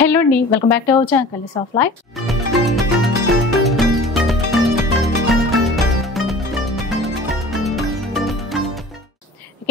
Hello అండి, welcome back to our channel colours of life.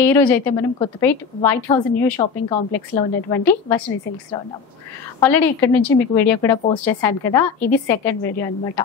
ఈ రోజు అయితే మనం Kothapet white house new shopping complex లో ఉన్నటువంటి వర్షిని సిల్క్స్ లో ఉన్నాము. ఆల్రెడీ ఇక్కడ నుంచి మీకు వీడియో కూడా పోస్ట్ చేశాను కదా, ఇది సెకండ్ వీడియో అనమాట.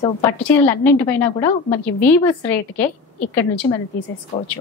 సో పట్టు చీరలు అన్నింటిపైన కూడా మనకి వీవర్స్ రేట్కే ఇక్కడ నుంచి మనం తీసేసుకోవచ్చు.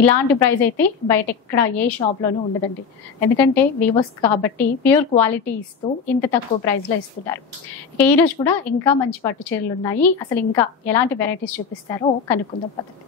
ఇలాంటి ప్రైస్ అయితే బయట ఎక్కడ ఏ షాప్లోనూ ఉండదండి. ఎందుకంటే వీవర్స్ కాబట్టి ప్యూర్ క్వాలిటీ ఇస్తూ ఇంత తక్కువ ప్రైస్లో ఇస్తున్నారు. ఇక ఈరోజు కూడా ఇంకా మంచి పట్టు చీరలు ఉన్నాయి. అసలు ఇంకా ఎలాంటి వెరైటీస్ చూపిస్తారో కనుక్కుందాం పదండి.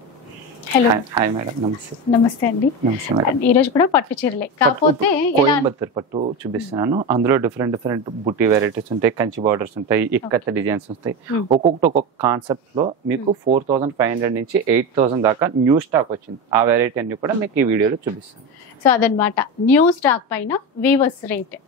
హలో, హాయ్ మేడం, నమస్తే. నమస్తే అండి. నమస్తే మేడం. ఈ రోజు కూడా పట్టు చీరలే, కాకపోతే కోయంబత్తూర్ పట్టు చూపిస్తున్నాను. అందులో డిఫరెంట్ బుట్టి వెరైటీస్ ఉంటాయి, కంచి బార్డర్స్ ఉంటాయి, ఇక్కట్ల డిజైన్స్ ఉంటాయి. ఒక్కొక్కటి ఒక్కొక్క కాన్సెప్ట్ లో మీకు 4500 నుంచి 8000 దాకా న్యూ స్టాక్ వచ్చింది. ఆ వెరైటీ అన్ని కూడా మీకు ఈ వీడియోలో చూపిస్తాను. సో అదనమాట న్యూ స్టాక్ పైన వీవర్స్ రేట్.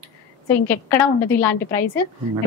సో ఇంకెక్కడ ఉండదు ఇలాంటి ప్రైస్.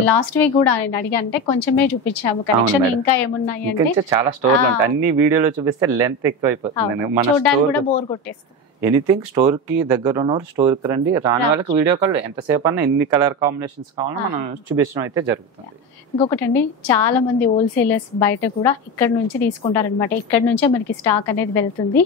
లాస్ట్ వీక్ కూడా నేను అడిగా, అంటే కొంచెమే చూపించాము కలెక్షన్, ఇంకా ఏమున్నాయి అంటే చాలా స్టోర్లు ఉంటాయి. అన్ని వీడియోలో చూపిస్తే లెంత్ ఎక్కువ అయిపోతుంది. చూడడానికి కూడా బోర్ కొట్టేస్తుంది. ఎనీథింగ్ స్టోర్ కి దగ్గర ఉన్న స్టోర్ కి రండి, రాని వాళ్ళకి వీడియో కాల్ ఎంతసేపు అన్నా ఎన్ని కలర్ కాంబినేషన్స్ కావాలో మనం చూపించడం అయితే జరుగుతుంది. ఇంకొకటి అండి, చాలా మంది హోల్సేలర్స్ బయట కూడా ఇక్కడ నుంచి తీసుకుంటారనమాట. ఇక్కడ నుంచే మనకి స్టాక్ అనేది వెళ్తుంది.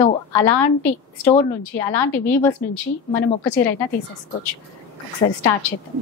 సో అలాంటి స్టోర్ నుంచి, అలాంటి వీవర్స్ నుంచి మనం ఒక్క చీర అయినా తీసేసుకోవచ్చు. ఒకసారి స్టార్ట్ చేద్దాం.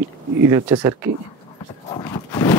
ఇది వచ్చేసరికి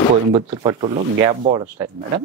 కోయంబత్తూర్ పట్టులో గ్యాప్ బార్డర్ స్టైల్ మేడం.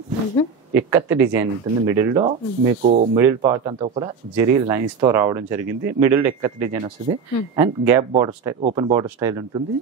ఎక్కత్తి డిజైన్ ఉంటుంది మిడిల్ లో. మీకు మిడిల్ పార్ట్ అంతా కూడా జెరీ లైన్స్ తో రావడం జరిగింది. మిడిల్ లో ఎక్కత్తి డిజైన్ వస్తుంది and gap border style, open border style ఉంటుంది.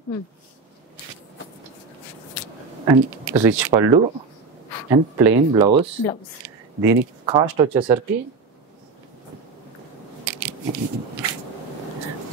అండ్ రిచ్ పళ్ళు అండ్ ప్లెయిన్ బ్లౌజ్. దీని కాస్ట్ వచ్చేసరికి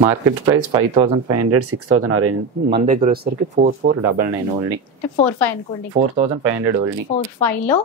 మార్కెట్ ప్రైస్ 5500 6000 అరేంజ్. మన దగ్గర వచ్చేసరికి 4499 ఓన్లీ. 45 అనుకోండి, 4500 ఓన్లీ. 45 లో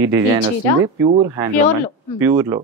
ఈ డిజైన్ వస్తుంది. ప్యూర్ హ్యాండ్ ప్యూర్ లో.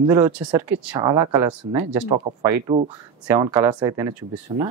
ఇందులో వచ్చేసరికి చాలా కలర్స్ ఉన్నాయి. జస్ట్ ఒక 5 to 7 కలర్స్ అయితేనే చూపిస్తున్నా.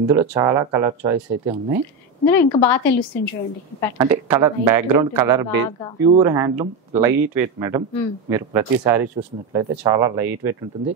ఇందులో చాలా కలర్ చాయిస్ అయితే ఉన్నాయి. ఇందులో ఇంకా బాగా తెలుస్తుంది చూడండి. అంటే colour background colour base, pure handloom, light weight madam. మీరు ప్రతిసారి చూసినట్లయితే చాలా లైట్ వెయిట్ ఉంటుంది.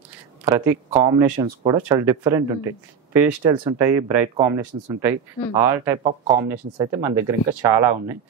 ప్రతి కాంబినేషన్స్ కూడా చాలా డిఫరెంట్ ఉంటాయి. పేస్టల్స్ ఉంటాయి, బ్రైట్ కాంబినేషన్స్ ఉంటాయి. ఆల్ టైప్ ఆఫ్ కాంబినేషన్స్ అయితే మన దగ్గర ఇంకా చాలా ఉన్నాయి.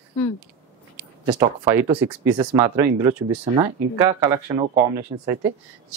జస్ట్ ఒక 5 to 6 పీసెస్ మాత్రం ఇందులో చూపిస్తున్నా. ఇంకా కలెక్షన్ కాంబినేషన్స్ అయితే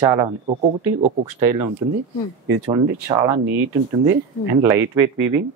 చాలా ఉన్నాయి. ఒక్కొక్కటి ఒక్కొక్క స్టైల్లో ఉంటుంది. ఇది చూడండి, చాలా నీట్ ఉంటుంది and light weight weaving,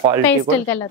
quality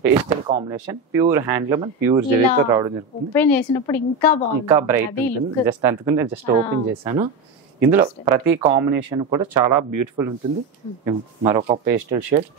pastel combination, pure handloom and pure జరీతో రావడం జరుగుతుంది. ఓపెన్ చేసినప్పుడు ఇంకా బాగుంది, ఇంకా బ్రైట్ ఉంటుంది. జస్ట్ అందుకని నేను జస్ట్ ఓపెన్ చేశాను. ఇందులో ప్రతి కాంబినేషన్ కూడా చాలా బ్యూటిఫుల్ ఉంటుంది. మరొక పేస్టల్ షేడ్.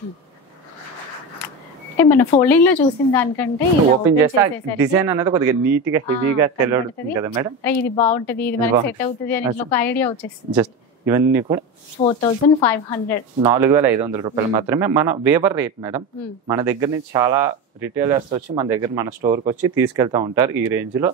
మన ఫోల్డింగ్ లో చూసిన దానికంటే ఓపెన్ చేస్తే డిజైన్ అనేది కొద్దిగా నీట్ గా హెవీగా తెలడుతుంది కదా మేడం. ఇది బాగుంటది, ఇది మనకి సెట్ అవుతుంది అని ఒక ఐడియా వచ్చేస్తుంది. జస్ట్ ఇవన్నీ కూడా 4500 4500 రూపాయలు మాత్రమే. మన వేవర్ రేట్ మేడం. మన దగ్గర నుంచి చాలా రిటైలర్స్ వచ్చి మన దగ్గర మన స్టోర్ కి వచ్చి తీసుకెళ్తా ఉంటారు. ఈ రేంజ్ లో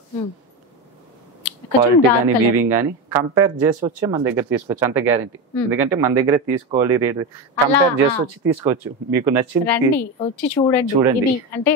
క్వాలిటీ కానీ వీవింగ్ కానీ కంపేర్ చేసి వచ్చి మన దగ్గర తీసుకోవచ్చు, అంత గ్యారంటీ. ఎందుకంటే మన దగ్గరే తీసుకోవాలి, రేట్ కంపేర్ చేసి వచ్చి తీసుకోవచ్చు. మీకు నచ్చింది వచ్చి చూడండి, అంటే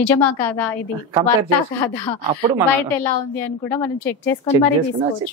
నిజమా కాదా, ఇది కాదా, అప్పుడు బయట ఎలా ఉంది అని కూడా మనం చెక్ చేసుకొని మరి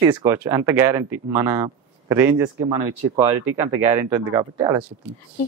తీసుకోవచ్చు. అంత గ్యారంటీ మన రేంజెస్ కి మనం ఇచ్చే క్వాలిటీకి అంత గ్యారెంటీ ఉంది కాబట్టి అలా చెప్తుంది.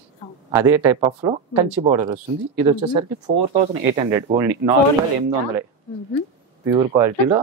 అదే టైప్ ఆఫ్ లో కంచి బార్డర్ వస్తుంది. ఇది వచ్చేసరికి 4800 ఓన్లీ. 4800 ప్యూర్ క్వాలిటీలో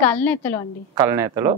కల్నేతలో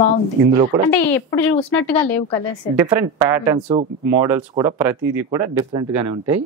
బాగుంది. ఇందులో కూడా అంటే ఎప్పుడు చూసినట్టుగా లేవు కలర్స్, డిఫరెంట్ ప్యాటర్న్స్, మోడల్స్ కూడా ప్రతిదీ కూడా డిఫరెంట్ గానే ఉంటాయి.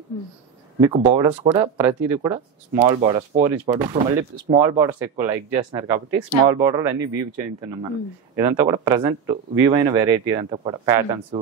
మీకు బార్డర్స్ కూడా ప్రతిదీ కూడా స్మాల్ బార్డర్స్, 4 inch బార్డర్. ఇప్పుడు మళ్ళీ స్మాల్ బార్డర్స్ ఎక్కువ లైక్ చేస్తున్నారు కాబట్టి స్మాల్ బార్డర్ అన్ని వీవ్ చేస్తున్నాం మనం. ఇదంతా కూడా ప్రెసెంట్ వీవ్ అయిన వెరైటీ. ఇదంతా కూడా ప్యాటర్న్స్,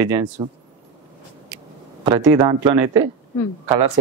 డిజైన్స్, ప్రతి దాంట్లోనైతే కలర్స్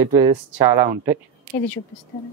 చాలా ఉంటాయి. ఇది చూపిస్తారా?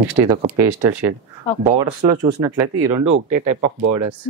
నెక్స్ట్ ఇది ఒక పేస్టల్ షేడ్. బోర్డర్స్ లో చూసినట్లయితే ఈ రెండు ఒకటే టైప్ ఆఫ్ బోర్డర్స్.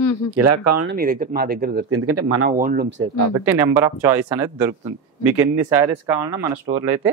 ఇలా కావాలన్నా మా దగ్గర దొరుకుతుంది. ఎందుకంటే మన ఓన్ లూమ్స్ కాబట్టి నెంబర్ ఆఫ్ చాయిస్ అనేది దొరుకుతుంది. మీకు ఎన్ని శారీస్ కావాలన్నా మన స్టోర్ లో అయితే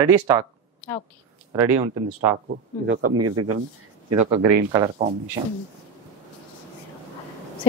రెడీ ఉంటుంది స్టాక్. ఇదొక మీ దగ్గర ఉంది. ఇదొక గ్రీన్ కలర్ కాంబినేషన్.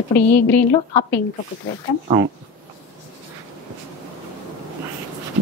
ఇప్పుడు ఈ గ్రీన్ లో ఆ పింక్ ఒకటి వేద్దాం. అవును,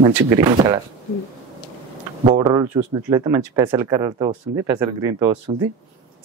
మంచి గ్రీన్ కలర్. బోర్డర్ చూసినట్లయితే మంచి పెసల్ కలర్ తో వస్తుంది, పెసల్ గ్రీన్ తో వస్తుంది.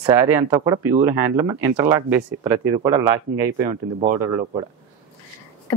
శారీ అంతా కూడా pure handloom and interlock base. ప్రతిది కూడా లాకింగ్ అయిపోయి ఉంటుంది బోర్డర్ లో కూడా.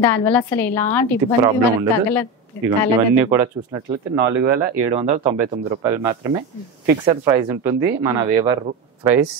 దానివల్ల అసలు ఎలాంటి ఇబ్బంది ప్రాబ్లం మనకు ఉండదు. ఇవన్నీ కూడా చూసినట్లయితే 4799 రూపాయలు మాత్రమే ఫిక్స్డ్ ప్రైస్ ఉంటుంది. మన వేవర్ ప్రైస్.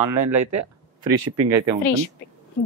ఆన్లైన్ లో అయితే ఫ్రీ షిప్పింగ్ అయితే ఉంటుంది.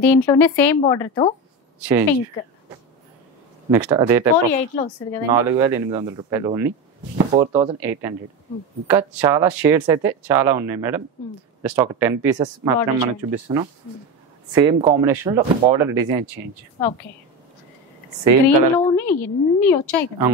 దీంట్లోనే సేమ్ బోర్డర్ తో చేంజ్. పింక్ నెక్స్ట్ అదే టైప్ 48 లో వస్తుంది కదా. 4800 రూపాయలు ఓన్లీ 4800. ఇంకా చాలా షేడ్స్ అయితే చాలా ఉన్నాయి మేడం. జస్ట్ ఒక 10 పీసెస్ మాత్రమే మనం చూపిస్తున్నాం. సేమ్ కాంబినేషన్ లో border design change. Okay. Same colour లోనే ఎన్ని వచ్చాయి కదా.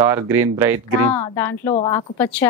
డార్క్ గ్రీన్, బ్రైట్ గ్రీన్, దాంట్లో ఆకుపచ్చ,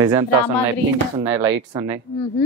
మెజంతాస్ ఉన్నాయి, పింక్స్ ఉన్నాయి, లైట్స్ ఉన్నాయి.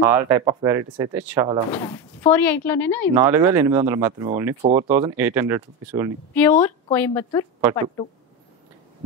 ఆల్ టైప్ ఆఫ్ వెరైటీస్ అయితే చాలా ఉన్నాయి. 48 లోనేనా? 4800 మాత్రమే only 4800 rupees only. Pure Coimbatore పట్టు.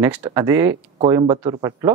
నెక్స్ట్ అదే కోయంబత్తూర్ పట్టులో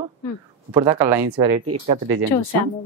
ఇప్పుడు దాకా లైన్స్ వెరైటీ ఇక్కత డిజైన్ చూసాము.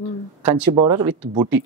Kanchi border with buti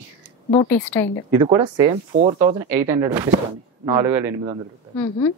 style. ఇది కూడా సేమ్ 4800 రూపీస్ లోని 4800 రూపాయలు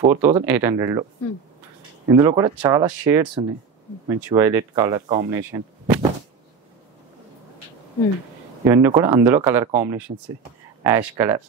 4800 లో. ఇందులో కూడా చాలా షేడ్స్ ఉన్నాయి. మంచి వైలెట్ కలర్ కాంబినేషన్. ఇవన్నీ కూడా అందులో colour combinations. Ash colour,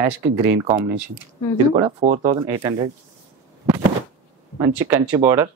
ash కి గ్రీన్ కాంబినేషన్. ఇది కూడా 4800. మంచి కంచి బోర్డర్.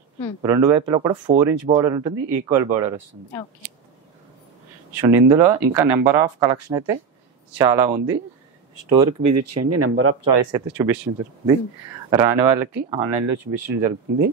రెండు వైపులో కూడా 4 ఇంచ్ బోర్డర్ ఉంటుంది. ఈక్వల్ బోర్డర్ వస్తుంది. చూడండి, ఇందులో ఇంకా నెంబర్ ఆఫ్ కలెక్షన్ అయితే చాలా ఉంది. స్టోర్కి విజిట్ చేయండి. నెంబర్ ఆఫ్ చాయిస్ అయితే చూపించడం జరుగుతుంది. రాని వాళ్ళకి ఆన్లైన్లో చూపించడం జరుగుతుంది.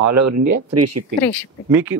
All over India free shipping. మీకు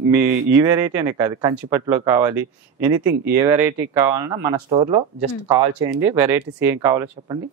ఈ వెరైటీ అనే కాదు, కంచిపట్టులో కావాలి, ఎనీథింగ్ ఏ వెరైటీ కావాలన్నా మన స్టోర్లో జస్ట్ కాల్ చేయండి. వెరైటీస్ ఏం కావాలో చెప్పండి.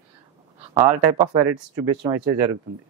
ఆల్ టైప్ ఆఫ్ వెరైటీస్ చూపించడం అయితే జరుగుతుంది.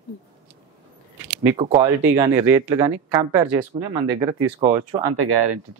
మీకు క్వాలిటీ కానీ రేట్లు కానీ కంపేర్ చేసుకుని మన దగ్గర తీసుకోవచ్చు, అంత గ్యారెంటీ.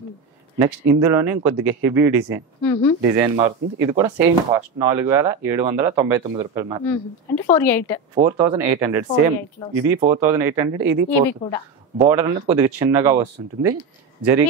నెక్స్ట్ ఇందులోనే కొద్దిగా హెవీ డిజైన్ మారుతుంది. ఇది కూడా సేమ్ కాస్ట్ 4799 రూపాయలు మాత్రం. అంటే 4800 సేమ్. ఇది 4800. ఇది బోర్డర్ అనేది కొద్దిగా చిన్నగా వస్తుంటుంది. జరీ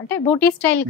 అంటే బూటీ స్టైల్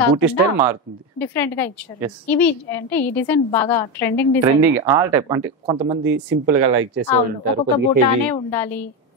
మారుతుంది. డిఫరెంట్ గా ఇచ్చారు. ఇవి అంటే ఈ డిజైన్ బాగా ట్రెండింగ్ ఆల్ టైప్. అంటే కొంతమంది సింపుల్ గా లైక్ చేసే వాళ్ళు ఉంటారు,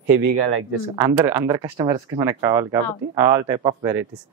హెవీగా లైక్ చేసే అందరు కస్టమర్స్ కి మనకు కావాలి కాబట్టి ఆల్ టైప్ ఆఫ్ వెరైటీస్.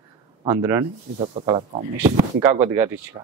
అందులోనే ఇది ఒక కలర్ కాంబినేషన్. ఇంకా కొద్దిగా రిచ్ గా,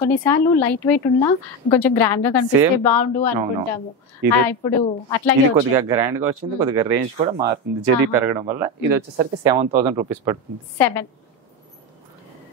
కొన్నిసార్లు లైట్ వెయిట్ ఉన్నా కొంచెం గ్రాండ్ గా కనిపిస్తే బాగుండు అనుకుంటాము. ఇప్పుడు అట్లాగే కొద్దిగా గ్రాండ్ గా వచ్చింది. కొద్దిగా రేంజ్ కూడా మారుతుంది జరీ పెరగడం వల్ల. ఇది వచ్చేసరికి 7000 రూపీస్ పడుతుంది. 7.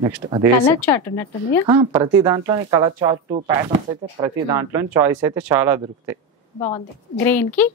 నెక్స్ట్ అదే కలర్ చార్ట్ ఉన్నట్టుంది. ప్రతి దాంట్లో కలర్ చార్ట్, ప్యాటర్న్స్ అయితే ప్రతి దాంట్లో చాయిస్ అయితే చాలా దొరుకుతాయి. బాగుంది. గ్రీన్ కి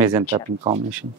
మెజెంటా పింక్ కాంబినేషన్.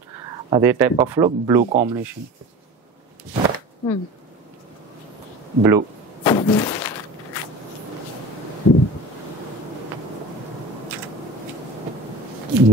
అదే టైప్ ఆఫ్ లో బ్లూ కాంబినేషన్. బ్లూ.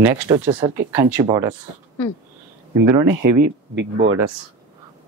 నెక్స్ట్ వచ్చేసరికి కంచి బార్డర్స్. ఇందులోనే హెవీ బిగ్ బార్డర్స్.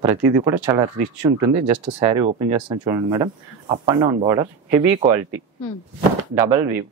ప్రతిదీ కూడా చాలా రిచ్ ఉంటుంది. జస్ట్ శారీ ఓపెన్ చేస్తాను చూడండి madam. Up and down border, heavy quality, double weave.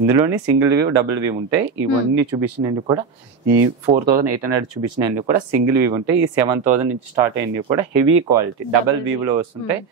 ఇందులోని సింగిల్ వీవ్, డబుల్ వీవ్ ఉంటాయి. ఇవన్నీ చూపించినవి కూడా ఈ 4800 చూపించినవి కూడా సింగిల్ వీవ్ ఉంటాయి. ఈ 7000 నుంచి స్టార్ట్ అయినవి కూడా హెవీ క్వాలిటీ డబుల్ వీవ్ లో వస్తుంటాయి.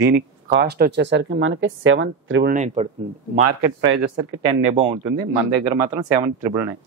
దీని కాస్ట్ వచ్చేసరికి మనకి 7999 పడుతుంది. మార్కెట్ ప్రైస్ వచ్చేసరికి 10 అబౌవ్ ఉంటుంది. మన దగ్గర మాత్రం 7999.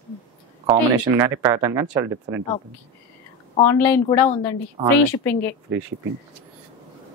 కాంబినేషన్ కానీ ప్యాటర్న్ కానీ చాలా డిఫరెంట్ ఉంటుంది. ఆన్లైన్ కూడా ఉందండి, ఫ్రీ షిప్పింగ్.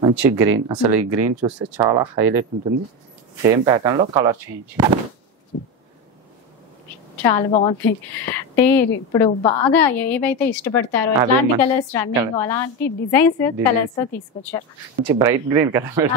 మంచి గ్రీన్. అసలు ఈ గ్రీన్ చూస్తే చాలా హైలైట్ ఉంటుంది. సేమ్ ప్యాటర్న్ లో కలర్ చేంజ్. చాలా బాగుంది. అంటే ఇప్పుడు బాగా ఏవైతే ఇష్టపడతారో ఎలాంటి కలర్స్ రన్నింగ్, అలాంటి డిజైన్స్ కలర్స్ తో తీసుకొచ్చారు. మంచి బ్రైట్ గ్రీన్ కదా మేడం.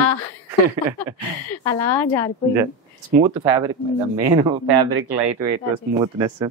అలా జారిపోయింది. Smooth fabric madam. Main fabric light weight, smoothness.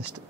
Just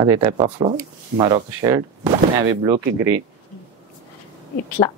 అదే టైప్ ఆఫ్ లో మరొక షేడ్ నేవీ బ్లూ కి గ్రీన్. ఇట్లా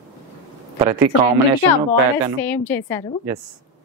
ప్రతి కాంబినేషన్ ప్యాటర్న్ సేమ్ చేశారు.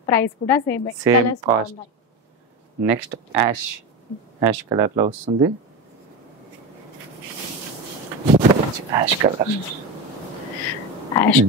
ప్రైస్ కూడా same cost. Next ash colour లో వస్తుంది. యాష్ కలర్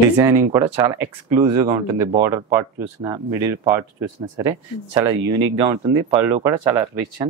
డిజైనింగ్ కూడా చాలా ఎక్స్క్లూజివ్ గా ఉంటుంది. బార్డర్ పార్ట్ చూసినా, మిడిల్ పార్ట్ చూసినా సరే చాలా యూనిక్ గా ఉంటుంది. పళ్ళు కూడా చాలా రిచ్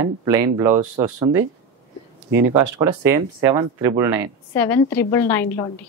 అండ్ ప్లెయిన్ బ్లౌజ్ వస్తుంది. దీని కాస్ట్ కూడా సేమ్ 7999 లో అండి.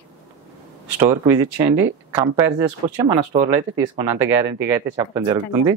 స్టోర్ కి విజిట్ చేయండి, కంపేర్ చేసుకొచ్చి మన స్టోర్ లో అయితే తీసుకోండి. అంత గ్యారంటీగా అయితే చెప్పడం జరుగుతుంది.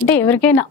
అంటే ఎవరికైనా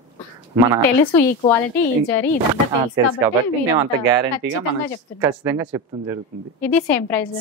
తెలుసు ఈ క్వాలిటీ ఈ జరీ ఇదంతా తెలుసు కాబట్టి మేము అంత గ్యారంటీగా మనం ఖచ్చితంగా చెప్తుంది జరుగుతుంది. ఇది సేమ్ ప్రైస్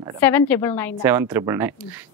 మేడం, 7,999.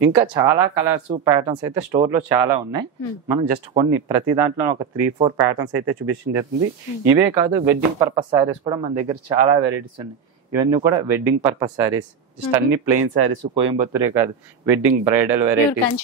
ఇంకా చాలా కలర్స్ ప్యాటర్న్స్ అయితే స్టోర్ లో చాలా ఉన్నాయి. మనం జస్ట్ కొన్ని ప్రతి దాంట్లో ఒక 3-4 ప్యాటర్న్స్ అయితే చూపించడం జరుగుతుంది. ఇవే కాదు, వెడ్డింగ్ పర్పస్ సారీస్ కూడా మన దగ్గర చాలా వెరైటీస్ ఉన్నాయి. ఇవన్నీ కూడా వెడ్డింగ్ పర్పస్ సారీస్, జస్ట్ అన్ని ప్లెయిన్ సారీస్, కోయంబత్తూరే కాదు, wedding bridal varieties,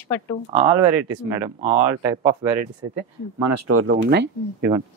all varieties madam, all type of varieties అయితే మన స్టోర్ లో ఉన్నాయి. ఇవన్నీ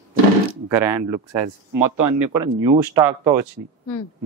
గ్రాండ్ లుక్ సారీస్ మొత్తం అన్ని కూడా న్యూ స్టాక్ తో వచ్చినాయి.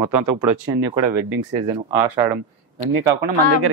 మొత్తం అంతా ఇప్పుడు వచ్చి అన్ని కూడా వెడ్డింగ్ సీజన్, ఆషాఢం అన్ని కాకుండా మన దగ్గర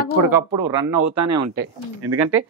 ఎప్పటికప్పుడు రన్ అవుతానే ఉంటాయి. ఎందుకంటే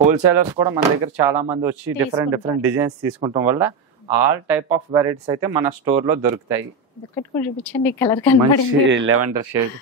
హోల్సేలర్స్ కూడా మన దగ్గర చాలా మంది వచ్చి డిఫరెంట్ డిజైన్స్ తీసుకుంటాం వల్ల ఆల్ టైప్ ఆఫ్ వెరైటీస్ అయితే మన స్టోర్ లో దొరుకుతాయి. మంచి లెవెండర్ షేడ్,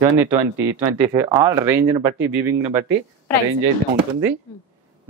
ఇవన్నీ 20-25 ఆల్ రేంజ్ ని బట్టి, వీవింగ్ ని బట్టి రేంజ్ అయితే ఉంటుంది.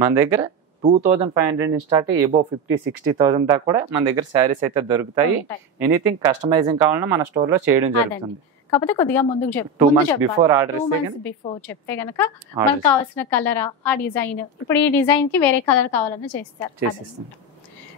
మన దగ్గర 2,500 నుంచి స్టార్ట్ అబోవ్ 50-60,000 దాకా కూడా మన దగ్గర శారీస్ అయితే దొరుకుతాయి. ఎనీథింగ్ కస్టమైజింగ్ కావాలన్నా మన స్టోర్ లో చేయడం జరుగుతుంది. కాకపోతే కొద్దిగా ముందుకు 2 months బిఫోర్ ఆర్డర్ బిఫోర్ చెప్తే గనక మనకు కావాల్సిన కలర్, ఆ డిజైన్, ఇప్పుడు ఈ డిజైన్ కి వేరే కలర్ కావాలన్నా చేస్తారు.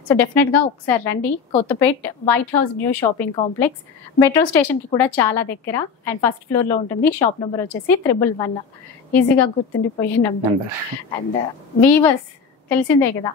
సో డెఫినెట్ గా ఒకసారి రండి. Kothapet white house new shopping complex, metro station కి కూడా చాలా దగ్గర, అండ్ ఫస్ట్ ఫ్లోర్ లో ఉంటుంది. షాప్ నెంబర్ వచ్చేసి 111, ఈజీగా గుర్తుండిపోయే నెంబర్. అండ్ వీవర్స్ తెలిసిందే కదా,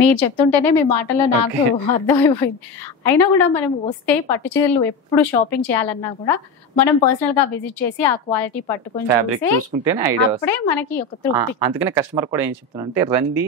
మీరు చెప్తుంటేనే మీ మాటల్లో నాకు అర్థమైపోయింది. అయినా కూడా మనం వస్తే పట్టు చీరలు ఎప్పుడు షాపింగ్ చేయాలన్నా కూడా మనం పర్సనల్ గా విజిట్ చేసి ఆ క్వాలిటీ పట్టుకొని చూసుకుంటేనే అప్పుడే మనకి ఒక తృప్తి. అందుకనే కస్టమర్ కూడా ఏం చెప్తున్నారంటే రండి,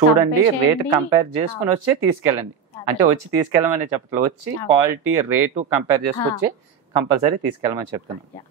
చూడండి, రేట్ కంపేర్ చేసుకుని వచ్చి తీసుకెళ్ళండి. అంటే వచ్చి తీసుకెళ్ళమని చెప్పట్లేదు, వచ్చి క్వాలిటీ రేటు కంపేర్ చేసుకొచ్చి కంపల్సరీ తీసుకెళ్ళమని చెప్తున్నాను.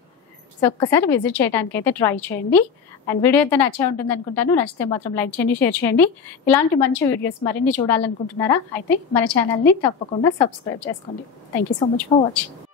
సో ఒక్కసారి విజిట్ చేయడానికి అయితే ట్రై చేయండి. అండ్ వీడియో అయితే నచ్చే ఉంటుంది అనుకుంటాను. నచ్చితే మాత్రం లైక్ చేయండి, షేర్ చేయండి. ఇలాంటి మంచి వీడియోస్ మరిన్ని చూడాలనుకుంటున్నారా? అయితే మన ఛానల్ని తప్పకుండా సబ్స్క్రైబ్ చేసుకోండి. Thank you so much for watching.